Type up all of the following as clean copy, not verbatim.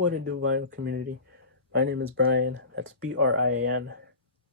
What it do, vinyl community? My name is Brian. That's Brian,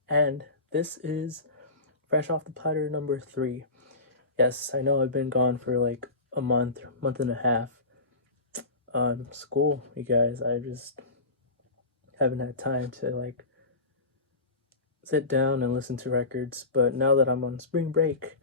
and this is Fresh Off the Platter number 3. Yes, I know I've been gone for like a month and a half. School, you guys. I just haven't had time to like sit down and listen to records. But now that I'm on spring break,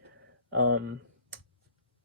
um,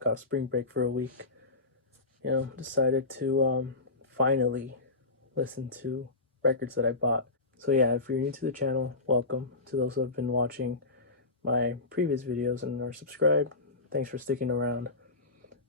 got spring break for a week. Decided to finally listen to records that I bought. So yeah, if you're new to the channel, welcome. To those who have been watching my previous videos and are subscribed, thanks for sticking around.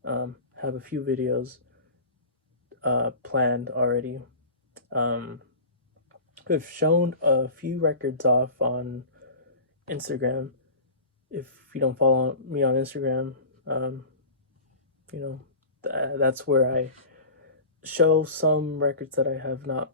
Have a few videos planned already. We've shown a few records off on Instagram. If you don't follow me on Instagram, that's where I show some records that I have not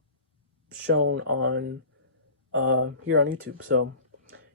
shown on here on YouTube. So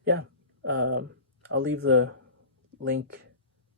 yeah, I'll leave the link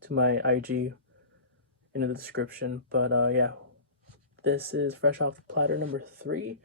to my IG in the description. But yeah, this is Fresh Off the Platter number 3.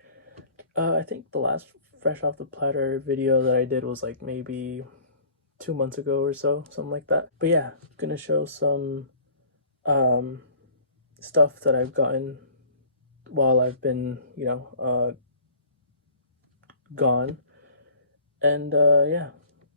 I think the last Fresh Off the Platter video that I did was like maybe 2 months ago or so, something like that. But yeah, gonna show some stuff that I've gotten while I've been gone. And yeah,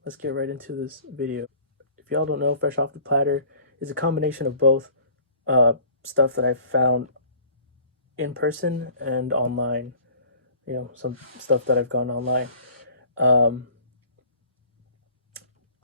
let's get right into this video. If y'all don't know, Fresh Off the Platter is a combination of both stuff that I've found in person and online. Some stuff that I've gone online. I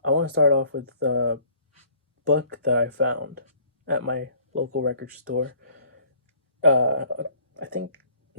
want to start off with the book that I found at my local record store. I think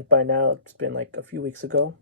by now it's been like a few weeks ago.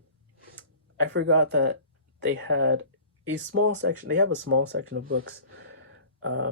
I forgot that they had a small section. They have a small section of books,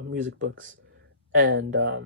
music books, and I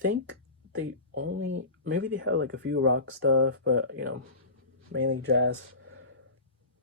think maybe they have like a few rock stuff, but mainly jazz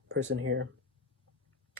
person here.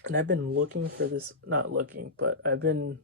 And I've been looking for this, not looking, but I've been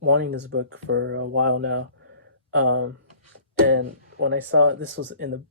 wanting this book for a while now. And when I saw it, this was in the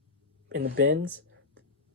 bins.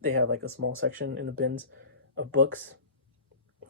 They have like a small section in the bins of books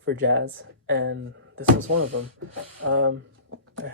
for jazz, and this was one of them. I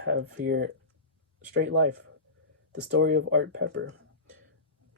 have here Straight Life, The Story of Art Pepper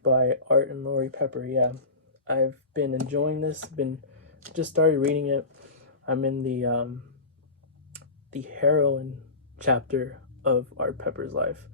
by Art and Lori Pepper. Yeah, I've been enjoying this. Just started reading it. I'm in the heroine chapter of Art Pepper's life,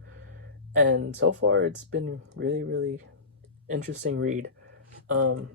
and so far it's been really interesting read. I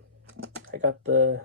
got the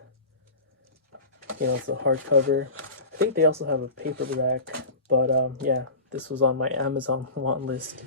it's a hardcover. I think they also have a paperback, but yeah, this was on my Amazon want list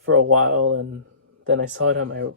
for a while, and then I saw it at my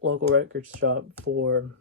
local record shop for,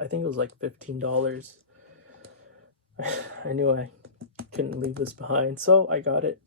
I think it was like $15. I knew I couldn't leave this behind, so I got it.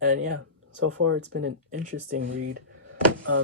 And yeah, so far it's been an interesting read.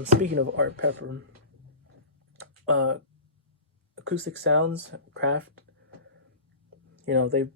Speaking of Art Pepper, Acoustic Sounds Craft, they've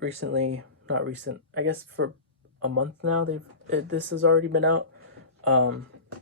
recently, not recent, I guess for a month now, this has already been out.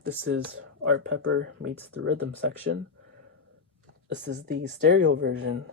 This is Art Pepper meets the rhythm section. This is the stereo version.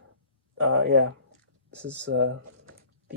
Yeah, this is the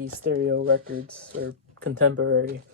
stereo records, or contemporary.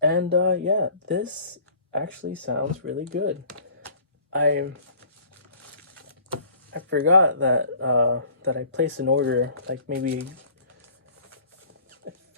And yeah, this actually sounds really good. I forgot that that I placed an order like maybe,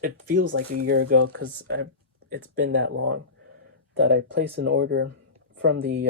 it feels like a year ago, because it's been that long that I placed an order from the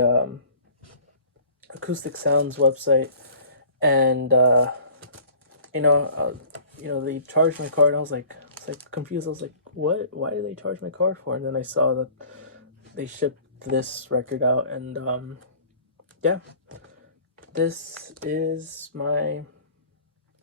Acoustic Sounds website, and they charged my card. I was like confused. I was like, what? Why did they charge my card for? And then I saw that they shipped this record out, and yeah, this is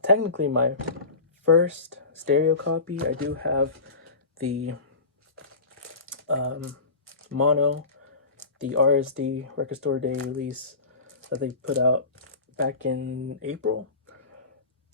technically my first stereo copy. I do have the mono, the RSD Record Store Day release that they put out back in April.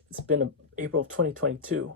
It's been April of 2022.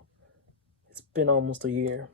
It's been almost a year.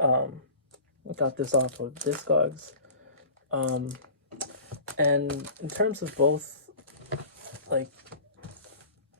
I got this off of Discogs. And in terms of both, like,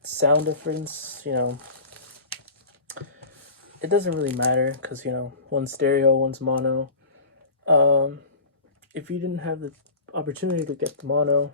sound difference, it doesn't really matter because, one's stereo, one's mono. Um, if you didn't have the opportunity to get the mono,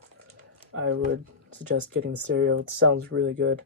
I would suggest getting the stereo. It sounds really good.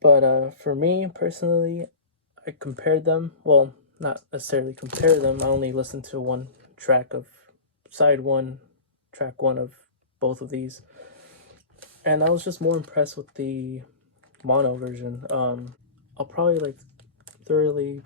But for me personally, I compared them. Well, not necessarily compare them. I only listened to one track of side one, track one of both of these, and I was just more impressed with the mono version. I'll probably like thoroughly,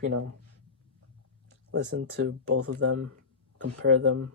listen to both of them, compare them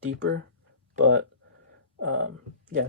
deeper. But yeah,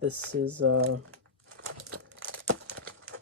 this is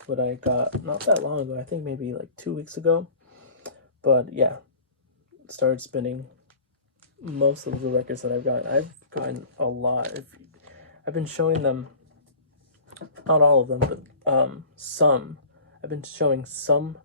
what I got not that long ago. I think maybe like 2 weeks ago. But yeah, started spinning most of the records that I've gotten. I've gotten a lot. I've been showing them, not all of them, but some. I've been showing some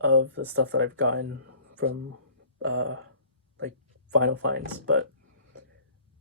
of the stuff that I've gotten from like vinyl finds. But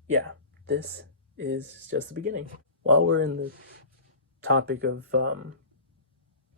yeah, this is just the beginning. While we're in the topic of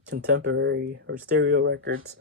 contemporary or stereo records,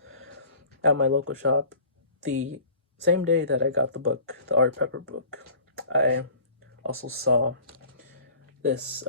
at my local shop, the same day that I got the book, the Art Pepper book, I also saw this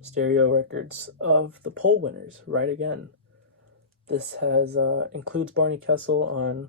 stereo records of the poll winners, Right Again. This has includes Barney Kessel on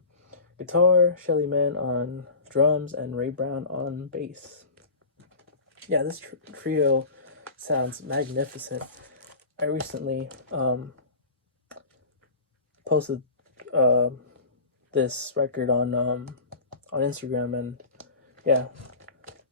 guitar, Shelly Manne on drums, and Ray Brown on bass. Yeah, this trio sounds magnificent. I recently posted this record on Instagram, and yeah,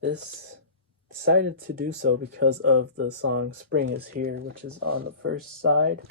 this decided to do so because of the song Spring Is Here, which is on the first side.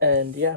And yeah,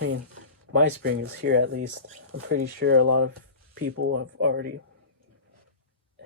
I mean, my spring is here at least. I'm pretty sure a lot of people have already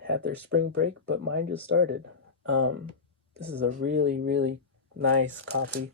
had their spring break, but mine just started. This is a really, really nice copy.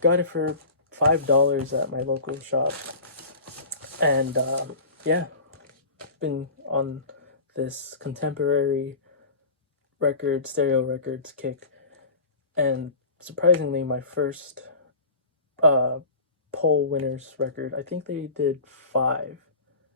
Got it for $5 at my local shop. And yeah, been on this contemporary stereo records kick. And surprisingly, my first poll winners record, I think they did 5.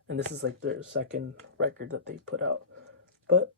And this is like their second record that they put out. But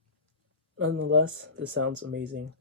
nonetheless, this sounds amazing.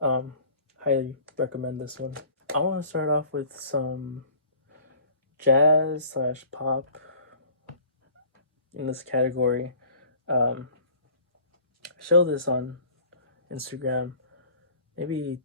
Highly recommend this one. I want to start off with some jazz / pop in this category. I showed this on Instagram maybe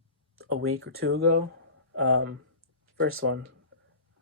a week or 2 ago. First one,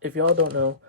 if y'all don't know,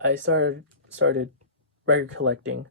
I started record collecting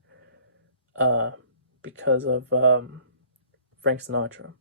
because of Frank Sinatra.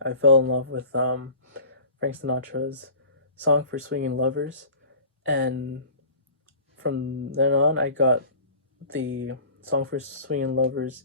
I fell in love with Frank Sinatra's Song for Swingin' Lovers, and from then on I got the Song for Swingin' Lovers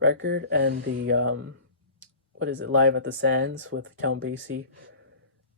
record and the Live at the Sands with Count Basie.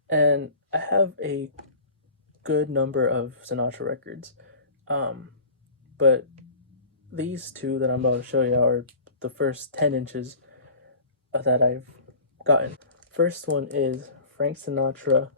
And I have a good number of Sinatra records, but these two that I'm about to show you are the first 10 inches that I've gotten. First one is Frank Sinatra,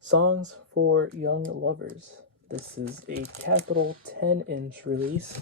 Songs for Young Lovers. This is a Capitol 10-inch release.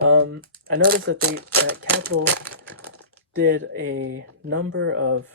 I noticed that Capitol did a number of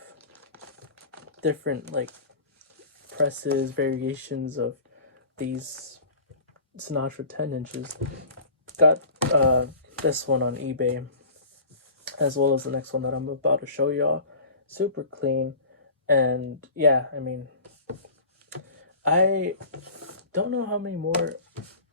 different like presses, variations of these Sinatra 10 inches. Got this one on eBay, as well as the next one that I'm about to show y'all. Super clean, and yeah, I mean, I don't know how many more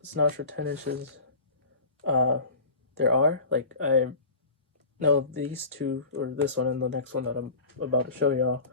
Sinatra 10 inches there are. Like, I know these two, or this one and the next one that I'm about to show y'all.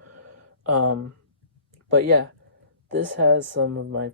But yeah, this has some of my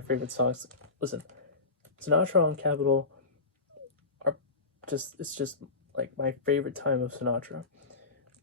favorite songs. Listen, Sinatra on Capitol it's just like my favorite time of Sinatra.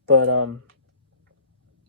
But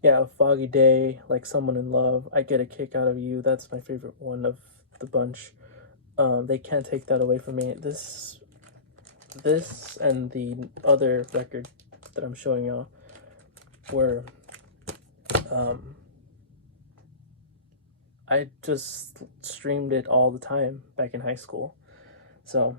yeah, A Foggy Day, Like Someone in Love, I Get a Kick Out of You, that's my favorite one of the bunch. They can't take that away from me. This this and the other record that I'm showing y'all were, I just streamed it all the time back in high school. So,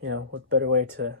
what better way to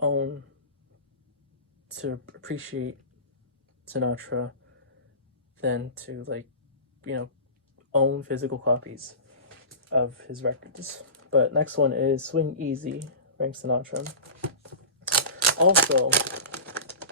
own, to appreciate Sinatra than to, like, own physical copies of his records. But next one is Swing Easy, Frank Sinatra. Also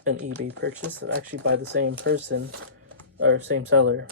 an eBay purchase, actually by the same person, or same seller.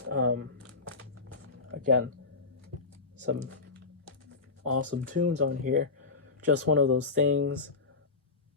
Again, some awesome tunes on here. Just one of those things.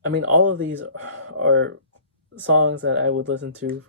I mean, all of these are songs that I would listen to,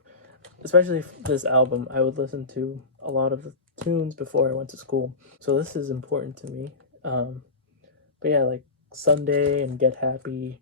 especially this album. I would listen to a lot of the tunes before I went to school. So this is important to me. But yeah, like Sunday and Get Happy.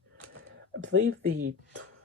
I believe the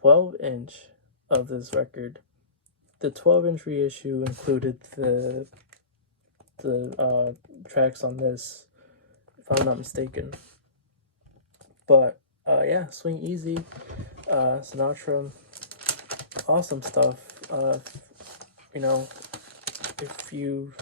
12-inch of this record, the 12-inch reissue included the tracks on this, if I'm not mistaken. But yeah, Swing Easy, Sinatra, awesome stuff. If you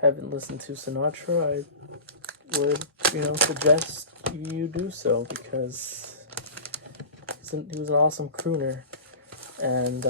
haven't listened to Sinatra, I would, suggest you do so, because he was an awesome crooner, and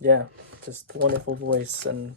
yeah, just wonderful voice and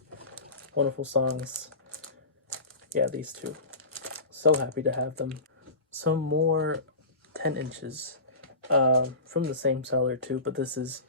wonderful songs. Yeah, these two. So happy to have them. Some more 10 inches from the same seller too, but this is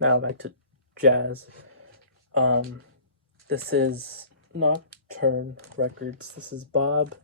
now back to jazz. This is Nocturne Records. This is Bob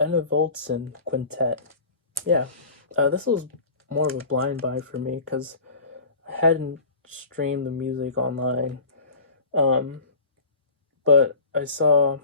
Enevoldsen Quintet. Yeah, this was more of a blind buy for me because I hadn't streamed the music online. But I saw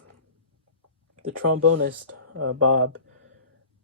the trombonist, Bob,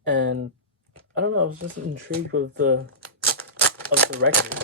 and I don't know, I was just intrigued with the record.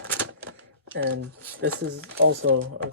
And this is also a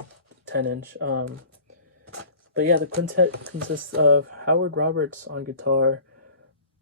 10-inch. But yeah, the quintet consists of Howard Roberts on guitar,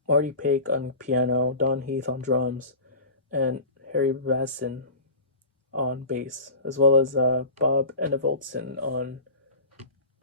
Marty Paik on piano, Don Heath on drums, and Harry Bassin on bass, as well as Bob Enevoldsen on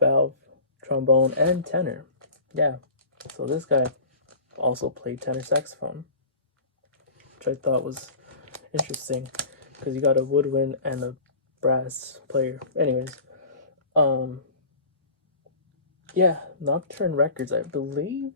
valve, trombone, and tenor. Yeah, so this guy also played tenor saxophone, which I thought was interesting, because you got a woodwind and a brass player. Anyways, yeah, Nocturne Records, I believe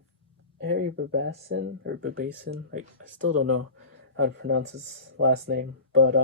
Harry Babassin, or Babasin, I still don't know how to pronounce his last name, but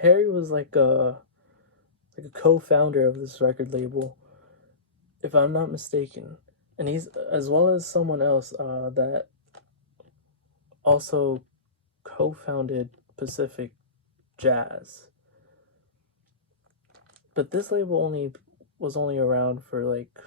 Harry was like a co-founder of this record label, if I'm not mistaken, and he's, as well as someone else that also co-founded Pacific Jazz. But this label was only around for like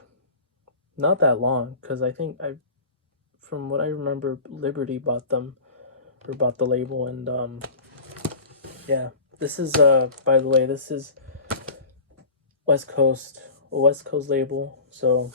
not that long, because I think, from what I remember, Liberty bought the label, and yeah, this is by the way, this is a West Coast label, so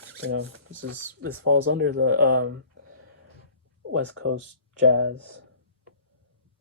this falls under the West Coast jazz.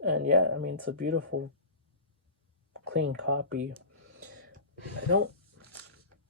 And yeah, I mean, it's a beautiful, clean copy. I don't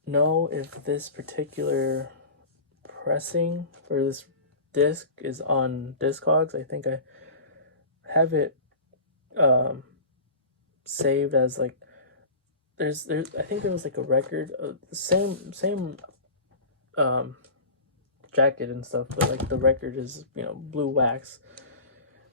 know if this particular pressing or this disc is on Discogs. I think I have it saved as like, there's I think there was like a record, same jacket and stuff, but like the record is blue wax.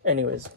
Anyways,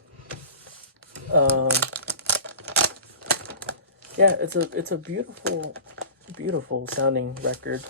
yeah, it's a beautiful sounding record.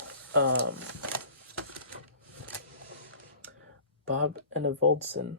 Bob Enevoldsen,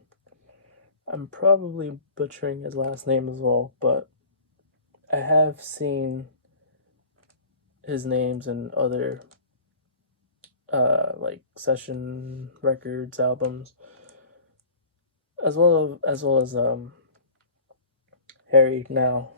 I'm probably butchering his last name as well, but I have seen his names in other like session records, albums, as well as Harry now.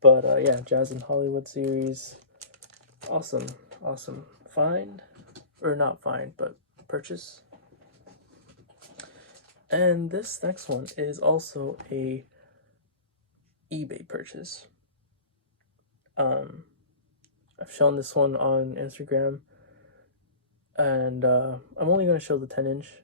But yeah, Jazz in Hollywood series, awesome find, or not find, but purchase. And this next one is also a eBay purchase. I've shown this one on Instagram, and I'm only going to show the 10-inch,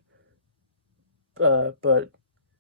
but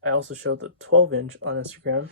I also showed the 12-inch on Instagram.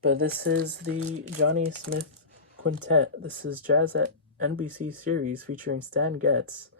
But this is the Johnny Smith Quintet. This is Jazz at NBC series featuring Stan Getz.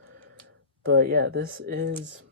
But yeah, this is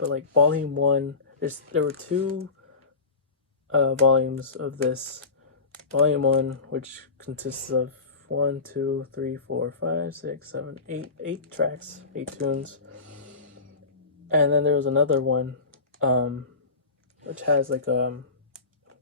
like volume 1. There were 2 volumes of this. Volume 1, which consists of 1, 2, 3, 4, 5, 6, 7, 8 tracks, 8 tunes. And then there was another one, which has like a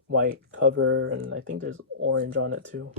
white cover, and I think there's orange on it too.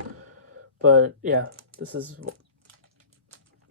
But yeah, this is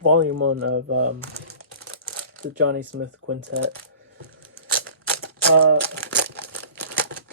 volume 1 of the Johnny Smith Quintet.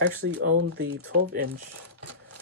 Actually owned the 12-inch,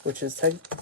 which is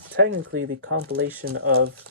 technically the compilation of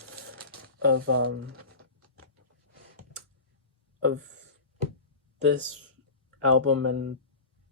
this album and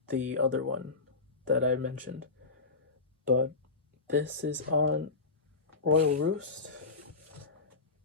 the other one that I mentioned. But this is on Royal Roost,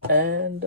and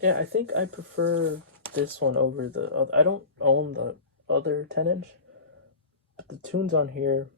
yeah, I think I prefer this one over the other. I don't own the other 10-inch, but the tunes on here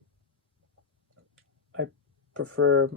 I prefer,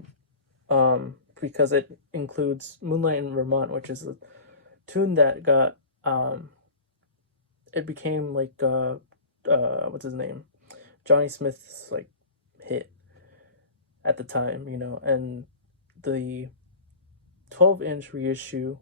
because it includes Moonlight in Vermont, which is a tune that got it became like what's his name, Johnny Smith's like hit at the time, and the 12-inch reissue,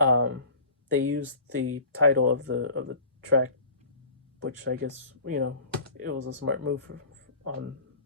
they used the title of the track, which I guess it was a smart move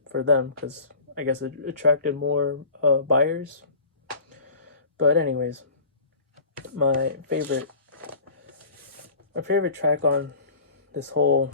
for them, because I guess it attracted more buyers. But anyways, my favorite track on this whole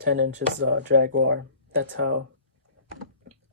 10-inch is Jaguar. That's how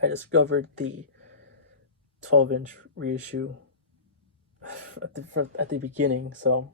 I discovered the 12-inch reissue at the beginning. So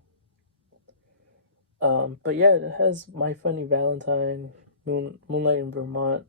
but yeah, it has My Funny Valentine, Moonlight in Vermont,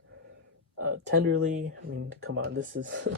Tenderly. I mean, come on, this is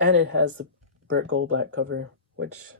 and it has the Burt Goldblatt cover, which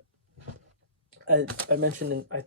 I mentioned I'm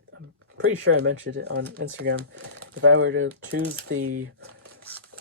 pretty sure I mentioned it on Instagram. If I were to choose the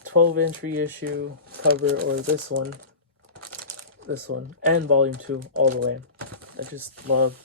12-inch reissue cover or this one, and volume 2 all the way, I just love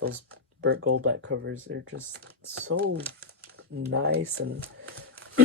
those Burt Goldblatt covers. They're just so nice, and I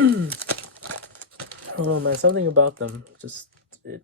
don't know, man, something about them just it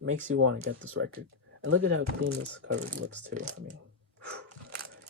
makes you want to get this record. And look at how clean this cover looks too. I mean,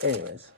anyways,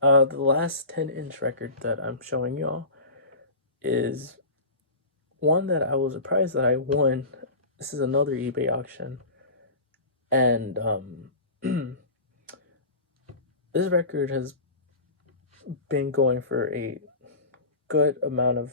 the last 10-inch record that I'm showing y'all is one that I was surprised that I won. This is another eBay auction, and this record has been going for a good amount of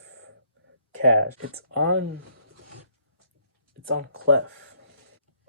cash. It's on Clef.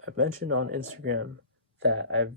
I've mentioned on Instagram that I've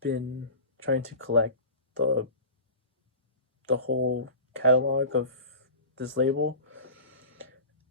been trying to collect the whole catalog of this label,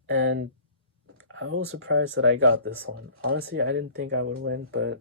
and I was surprised that I got this one. Honestly, I didn't think I would win, but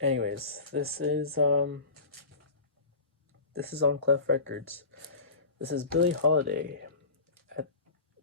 anyways, this is on Clef Records. This is Billie Holiday at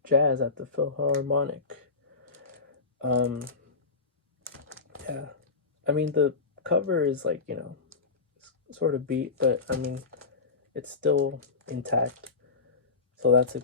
Jazz at the Philharmonic. Yeah, I mean, the cover is like, sort of beat, but I mean, it's still intact, so that's a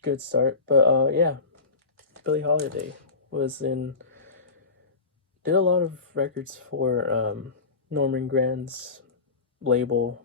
good start. But yeah, Billie Holiday did a lot of records for Norman Grand's label,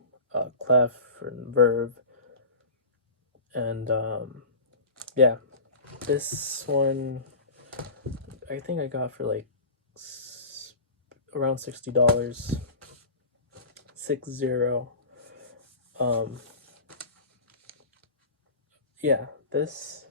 Clef and Verve, and yeah, this one I think I got for like around $60, 60. Yeah, this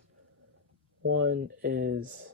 one is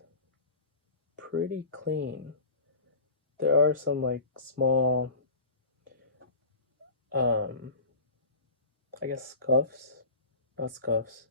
pretty clean. There are some like small I guess scuffs, not scuffs,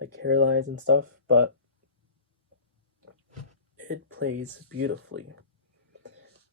like hairlines and stuff, but it plays beautifully.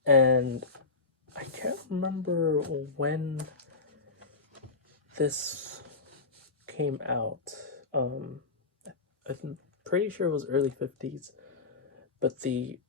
And I can't remember when this came out. I'm pretty sure it was early 50s, but the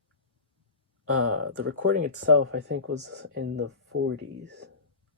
recording itself I think was in the 40s.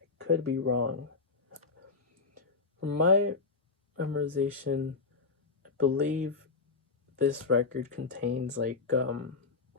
I could be wrong. From my memorization, I believe this record contains like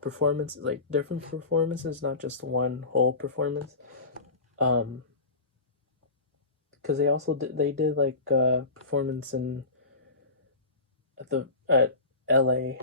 performances, like different performances, not just one whole performance. Because they did like performance in at LA,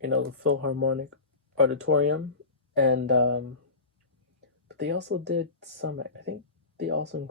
the Philharmonic Auditorium, and but they also did some. I think they also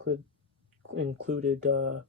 included a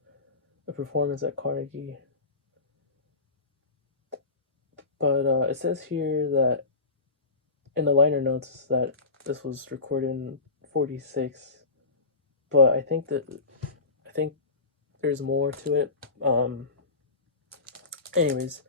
performance at Carnegie. But it says here that in the liner notes that this was recorded in '46, but I think there's more to it. Anyways,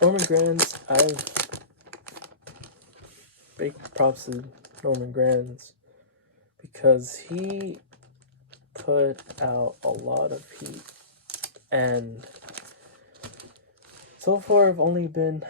Norman Granz, I've big props to Norman Granz because he put out a lot of heat, and so far I've only been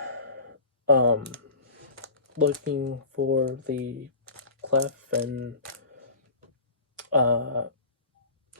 looking for the Clef and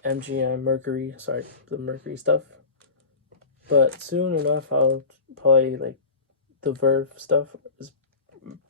MGM Mercury, sorry, the Mercury stuff. But soon enough, I'll probably like the Verve stuff is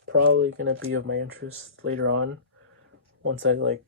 probably gonna be of my interest later on once I like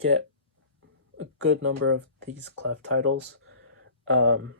get a good number of these Clef titles. But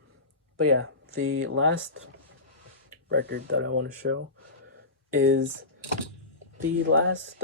yeah, the last record that I want to show is the last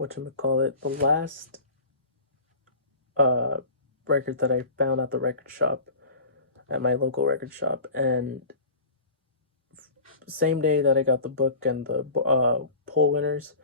whatchamacallit, the last record that I found at the record shop, at my local record shop, and same day that I got the book and the poll winners,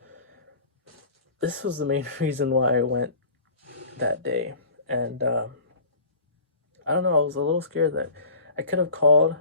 this was the main reason why I went that day. And I don't know, I was a little scared that I could have called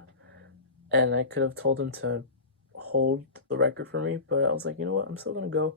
and I could have told him to hold the record for me, but I was like, you know what, I'm still gonna go.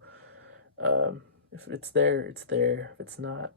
If it's there, it's there. If it's not,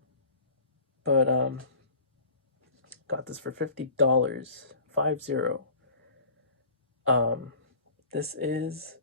but got this for $50, 50. This is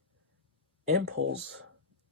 Impulse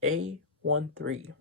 A13.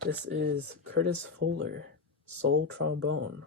This is Curtis Fuller, soul trombone.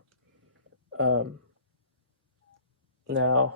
Now,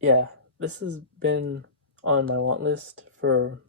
yeah, this has been on my want list for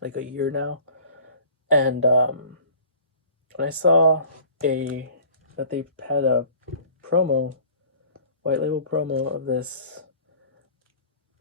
like a year now, and when I saw that they had a promo, white label promo of this,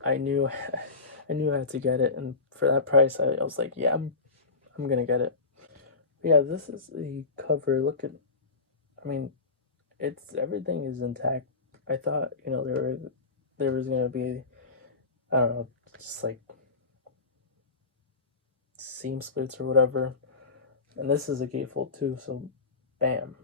I knew I knew I had to get it, and for that price, I was like, yeah, I'm gonna get it. But yeah, this is the cover. Look at, I mean, everything is intact. I thought there was gonna be, I don't know, just like seam splits or whatever, and this is a gatefold too. So, bam,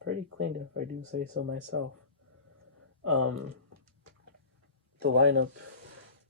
pretty clean if I do say so myself. The lineup,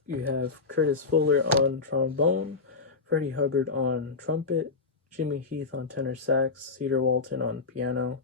you have Curtis Fuller on trombone, Freddie Hubbard on trumpet, Jimmy Heath on tenor sax, Cedar Walton on piano,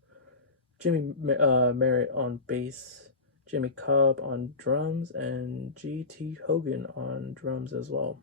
Jimmy Merritt on bass, Jimmy Cobb on drums, and G.T. Hogan on drums as well.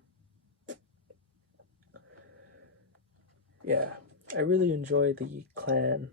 Yeah, I really enjoy the Clan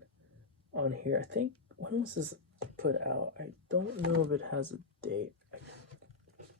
on here. I think, when was this put out? I don't know if it has a date. I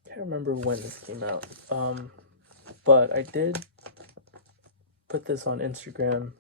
can't remember when this came out. But I did put this on Instagram,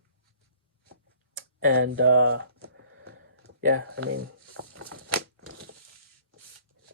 and yeah, I mean,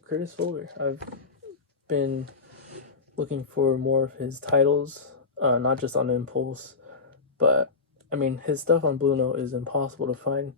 Curtis Fuller, I've been looking for more of his titles, not just on Impulse, but I mean, his stuff on Blue Note is impossible to find,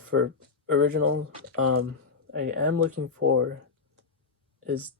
for original. I am looking for his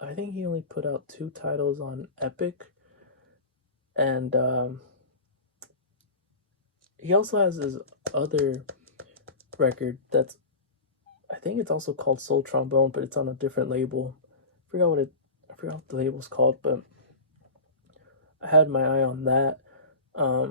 I think he only put out 2 titles on Epic, and he also has his other record that's, I think it's also called Soul Trombone, but it's on a different label. I forgot what the label's called, but I had my eye on that. I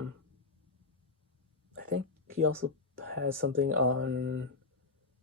think he also has something on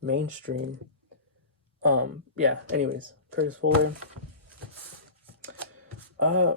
Mainstream. Yeah. Anyways, Curtis Fuller. Uh,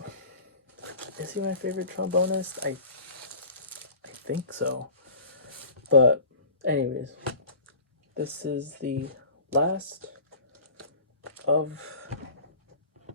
is he my favorite trombonist? I think so. But anyways, this is the last of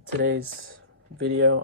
today's video.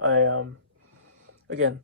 Again,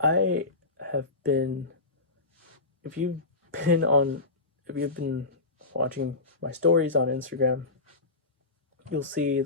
I have been, if you've been watching my stories on Instagram, you'll see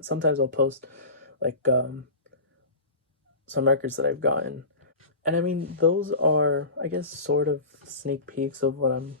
sometimes I'll post like some records that I've gotten, and I mean those are, I guess, sort of sneak peeks of what I'm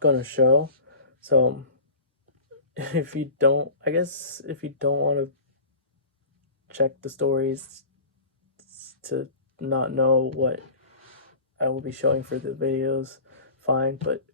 gonna show. So if you don't want to check the stories to not know what I will be showing for the videos, fine. But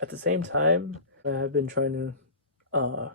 at the same time, I have been trying to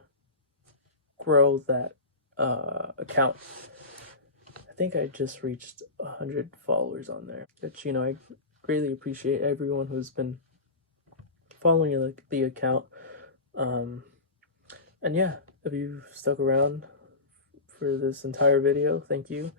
grow that account. I think I just reached 100 followers on there, which, I greatly appreciate everyone who's been following the account. And yeah, if you've stuck around for this entire video, thank you.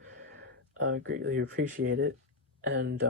Greatly appreciate it. And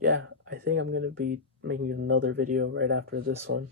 yeah, I think I'm gonna be making another video right after this one.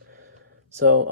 So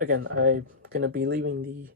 again, I'm gonna be leaving the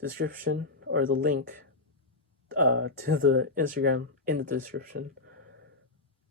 description, or the link to the Instagram in the description.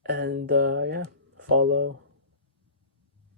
And yeah, follow,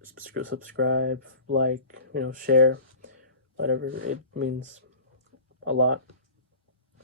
subscribe, like, share, whatever. It means a lot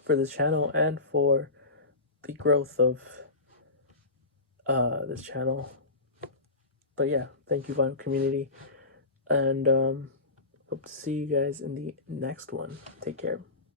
for this channel and for the growth of this channel. But yeah, thank you, vinyl community, and hope to see you guys in the next one. Take care.